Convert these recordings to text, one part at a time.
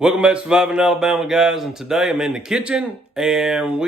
Welcome back to Surviving Alabama, guys. And today I'm in the kitchen and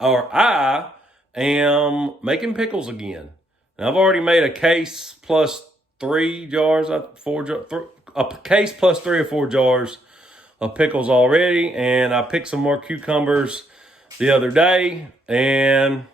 I am making pickles again. Now, I've already made a case plus 3 jars, a case plus 3 or 4 jars of pickles already. And I picked some more cucumbers the other day and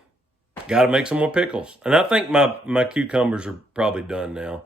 got to make some more pickles. And I think my cucumbers are probably done now.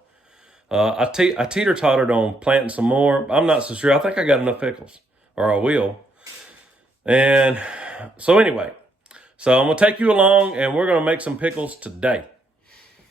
I teeter-tottered on planting some more. I'm not so sure. I think I got enough pickles, or I will. And so anyway, so I'm going to take you along, and we're going to make some pickles today.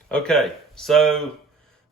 Okay, so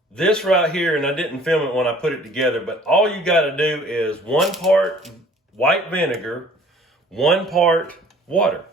this right here, and I didn't film it when I put it together, but all you got to do is 1 part white vinegar, 1 part water.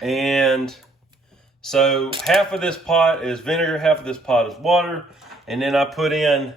And so half of this pot is vinegar, half of this pot is water. And then I put in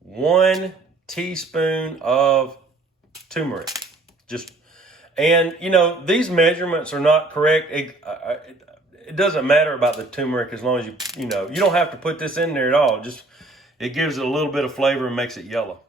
1 teaspoon of turmeric. And you know, these measurements are not correct. It doesn't matter about the turmeric as long as you don't have to put this in there at all. It gives it a little bit of flavor and makes it yellow.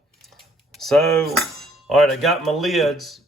So, all right, I got my lids.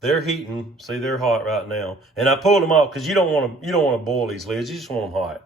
They're heating. See, they're hot right now. And I pulled them off because you don't want to boil these lids. You just want them hot.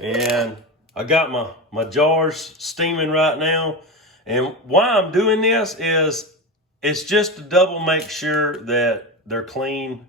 And I got my jars steaming right now. And why I'm doing this is it's just to double make sure that they're clean.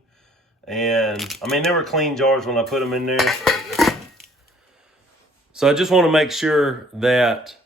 And I mean, they were clean jars when I put them in there. So I just want to make sure that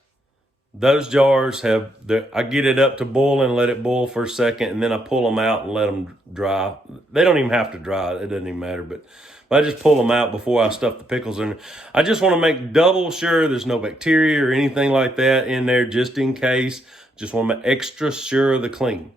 those jars I get it up to boiling, let it boil for a second, and then I pull them out and let them dry. They don't even have to dry. It doesn't even matter, but I just pull them out before I stuff the pickles in. I just want to make double sure there's no bacteria or anything like that in there, just in case. Just want to make extra sure of the clean.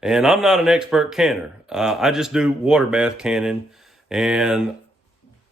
And I'm not an expert canner. I just do water bath canning, and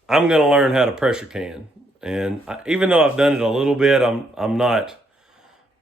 I'm going to learn how to pressure can. And even though I've done it a little bit, I'm not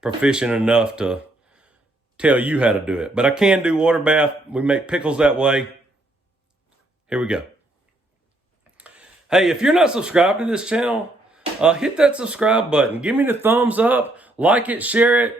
proficient enough to tell you how to do it. But I can do water bath. We make pickles that way. Here we go. Hey, if you're not subscribed to this channel, hit that subscribe button. Give me the thumbs up, like it, share it,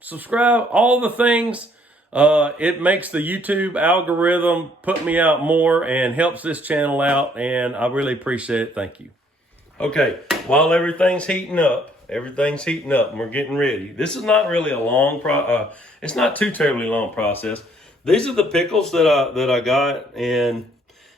subscribe, all the things. It makes the YouTube algorithm put me out more and helps this channel out, and I really appreciate it. Thank you. Okay, while everything's heating up and we're getting ready. This is not really a long it's not too terribly long process. These are the pickles that I got, and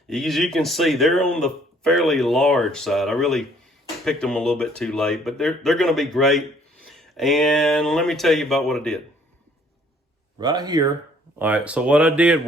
as you can see, they're on the fairly large side. I really picked them a little bit too late, but they're going to be great. And let me tell you about what I did. Right here. All right, so what I did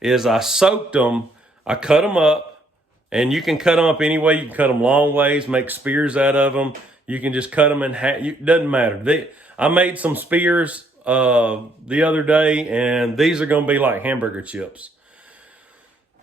is I soaked them, I cut them up, and you can cut them up any way. You can cut them long ways, make spears out of them. You can just cut them in half. It doesn't matter. I made some spears the other day, and these are going to be like hamburger chips.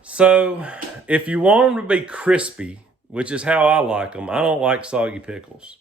So if you want them to be crispy, which is how I like them, I don't like soggy pickles.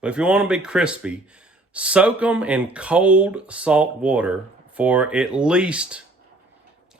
But if you want them to be crispy, soak them in cold salt water for at least,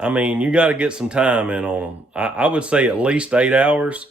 you got to get some time in on them. I would say at least 8 hours.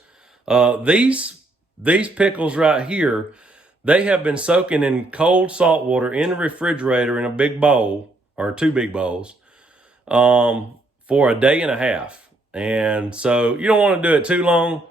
These pickles right here, they have been soaking in cold salt water in the refrigerator in a big bowl, or 2 big bowls, for a day and a half. And so you don't want to do it too long.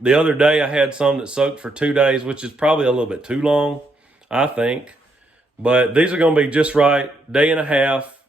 The other day I had some that soaked for 2 days, which is probably a little bit too long, I think. But these are going to be just right, day and a half.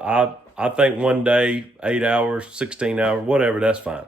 I think 1 day, 8 hours, 16 hours, whatever, that's fine.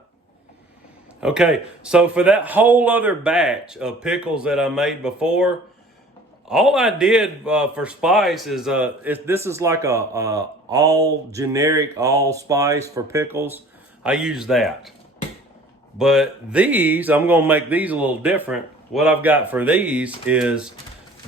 Okay, so for that whole other batch of pickles that I made before, all I did for spice is, this is like a all generic allspice for pickles. I use that. But these, I'm going to make these a little different. What I've got for these is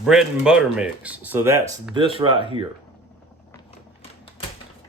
bread and butter mix. So that's this right here.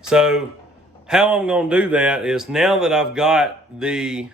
So how I'm going to do that is, now that I've got the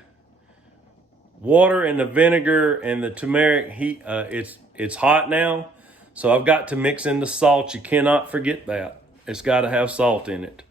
water and the vinegar and the turmeric heat, it's hot now. So I've got to mix in the salt. You cannot forget that. It's got to have salt in it.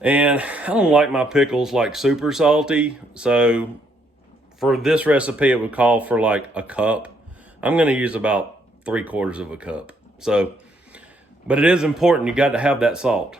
And I don't like my pickles like super salty. So for this recipe, it would call for like a cup. I'm going to use about 3/4 of a cup. So, but it is important. You got to have that salt.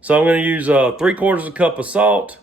So I'm going to use 3/4 of a cup of salt.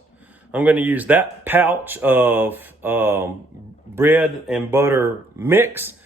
I'm going to use that pouch of bread and butter mix.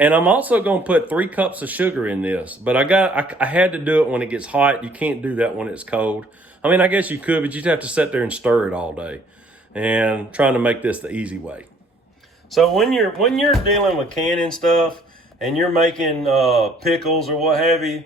And I'm also going to put 3 cups of sugar in this, but I had to do it when it gets hot. You can't do that when it's cold. I mean, I guess you could, but you'd have to sit there and stir it all day. And trying to make this the easy way. So when you're dealing with canning stuff and you're making pickles or what have you,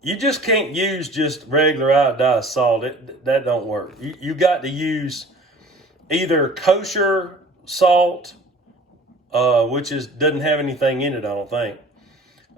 you just can't use just regular iodized salt. That don't work. You got to use either kosher salt, which doesn't have anything in it, I don't think,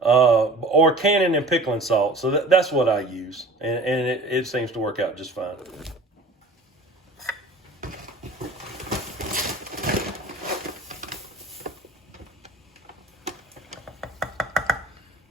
or canning and pickling salt. So that's what I use, and it seems to work out just fine.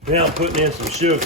Now I'm putting in some sugar.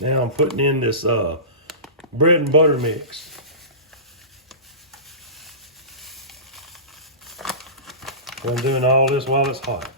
Now I'm putting in this bread and butter mix. I'm doing all this while it's hot.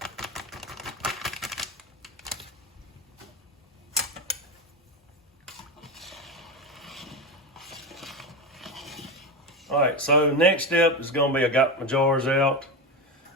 All right, so next step is going to be I got my jars out,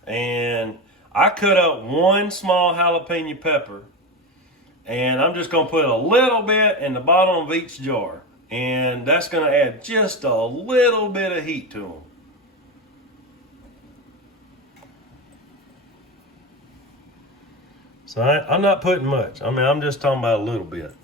and I cut up 1 small jalapeno pepper, and I'm just going to put a little bit in the bottom of each jar, and that's going to add just a little bit of heat to them. So I'm not putting much. I mean, I'm just talking about a little bit.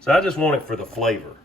So I just want it for the flavor.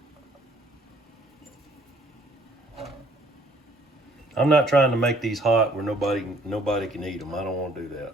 I'm not trying to make these hot where nobody can eat them. I don't want to do that.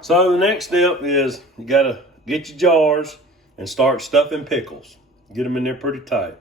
So the next step is you got to get your jars and start stuffing pickles. Get them in there pretty tight.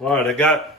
All right, I got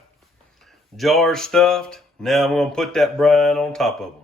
jars stuffed. Now I'm going to put that brine on top of them.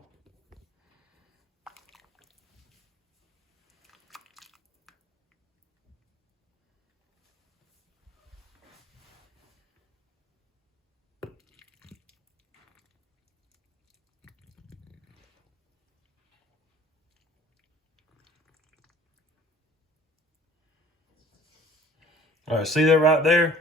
All right, see that right there?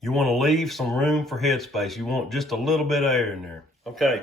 You want to leave some room for headspace. You want just a little bit of air in there. Okay,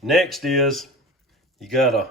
next is you got to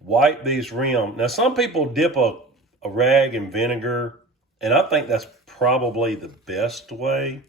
wipe these rims. Now, some people dip a rag in vinegar, and I think that's probably the best way,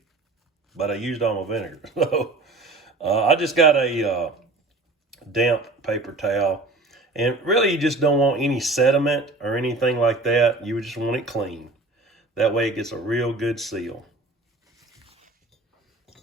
but I used all my vinegar. So I just got a damp paper towel, and really you just don't want any sediment or anything like that. You just want it clean. That way it gets a real good seal.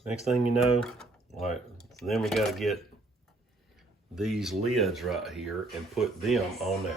Next thing you know, all right, so then we got to get these lids right here and put them on there.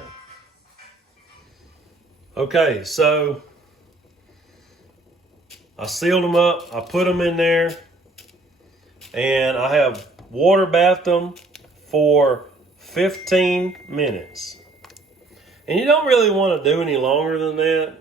Okay, so I sealed them up. I put them in there, and I have water bathed them for 15 minutes. And you don't really want to do any longer than that,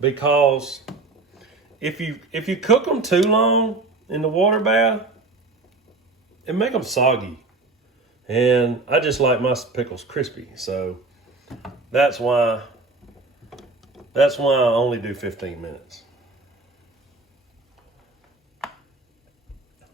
because if you cook them too long in the water bath, it make them soggy. And I just like my pickles crispy, so that's why I only do 15 minutes.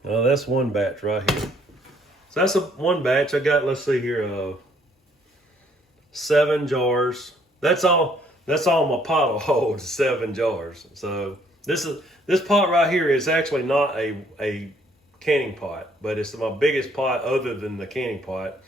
Well, that's one batch right here. So that's one batch. I got, let's see here, 7 jars. That's all my pot will hold, 7 jars. So this pot right here is actually not a canning pot, but it's my biggest pot other than the canning pot.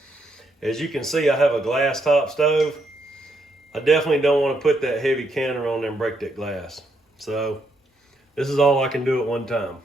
As you can see, I have a glass top stove. I definitely don't want to put that heavy canner on there and break that glass. So this is all I can do at one time.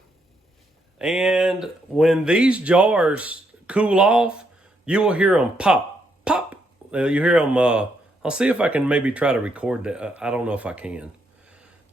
And when these jars cool off, you will hear them pop, pop. You hear them, I'll see if I can maybe try to record that. I don't know if I can.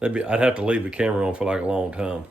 I'd have to leave the camera on for like a long time.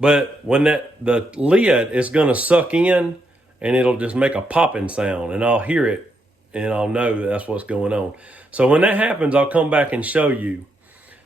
But when the lid is going to suck in and it'll just make a popping sound, and I'll hear it, and I'll know that that's what's going on. So when that happens, I'll come back and show you.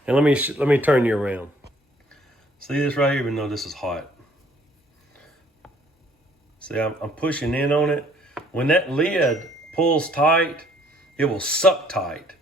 And let me turn you around. See this right here, even though this is hot. See, I'm pushing in on it. When that lid pulls tight, it will suck tight.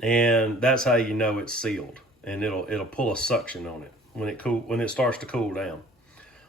And that's how you know it's sealed. And it'll pull a suction on it when it starts to cool down.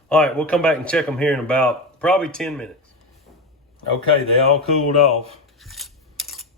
All right, we'll come back and check them here in about probably 10 minutes. Okay, they all cooled off.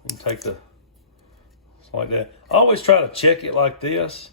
You can take the, it's like that. I always try to check it like this.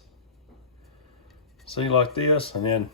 See, like this, and then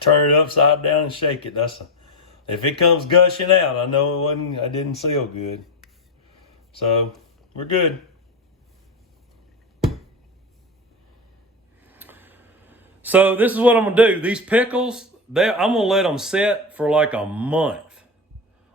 turn it upside down and shake it. If it comes gushing out, I know I didn't seal good. So we're good. So this is what I'm gonna do. These pickles, I'm gonna let them set for like a month.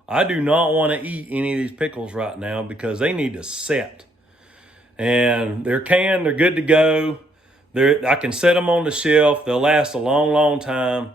I do not want to eat any of these pickles right now because they need to set. And they're canned, they're good to go. I can set them on the shelf. They'll last a long, long time.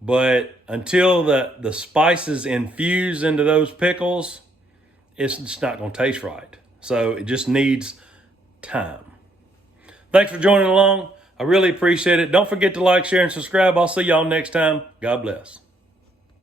But until the spices infuse into those pickles, it's just not going to taste right. So it just needs time. Thanks for joining along. I really appreciate it. Don't forget to like, share, and subscribe. I'll see y'all next time. God bless.